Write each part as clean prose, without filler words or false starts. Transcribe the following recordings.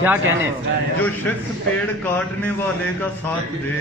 کیا کہنے؟ جو شخص پیڑ کاٹنے والے کا ساتھ دے،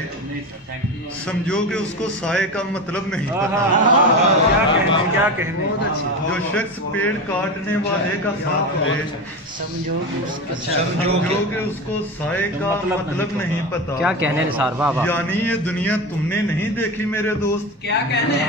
سمجھو کہ اس کو سائے کا مطلب نہیں پتا۔ کیا کہنے؟ جو شخص پیڑ کاٹنے والے کا ساتھ دے، سمجھو کہ اس کو سائے کا مطلب نہیں پتا۔ کیا کہنے نثار بابا؟ یعنی یہ دنیا تم نے نہیں دیکھی میرے دوست، کیا کہنے؟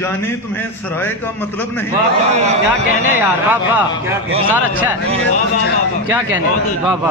یعنی تمہیں سرائے کا مطلب نہیں پتا۔ کیا کہنے یار؟ بابا نثار اچھا ہے، کیا کہنے؟ بابا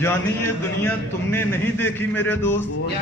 یعنی یہ دنیا تم نے نہیں دیکھی میرے دوست،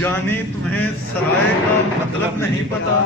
یعنی تمہیں سرائے کا مطلب نہیں پتا۔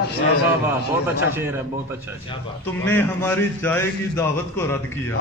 بہت اچھا شعر ہے، بہت اچھا۔ تم نے ہماری چائے کی دعوت کو رد کیا۔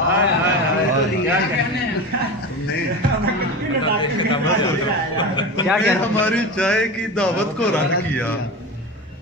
کیا کہنے؟ ہماری چائے کی دعوت کو رد کیا،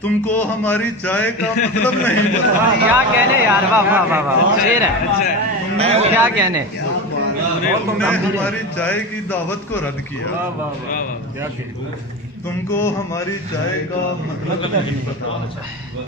تم کو ہماری چائے کا مطلب نہیں پتا۔ کیا کہنے یار؟ بابا بابا شعر ہے، کیا کہنے؟ تم نے ہماری چائے کی دعوت کو رد کیا، تم کو ہماری چائے کا مطلب نہیں پتا،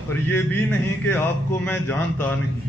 اور یہ بھی نہیں کہ آپ کو میں جانتا نہیں،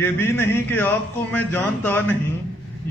یہ بھی نہیں کہ آپ کو میں جانتا نہیں،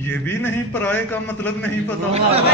یہ بھی نہیں پرائے کا مطلب نہیں پتا۔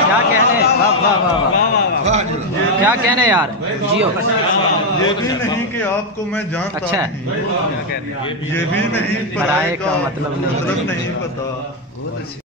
کیا کہنے؟ کیا کہنے یار؟ جیو یہ بھی نہیں کہ آپ کو میں جانتا اچھا نہیں، یہ بھی نہیں پرائے کا مطلب نہیں پتا۔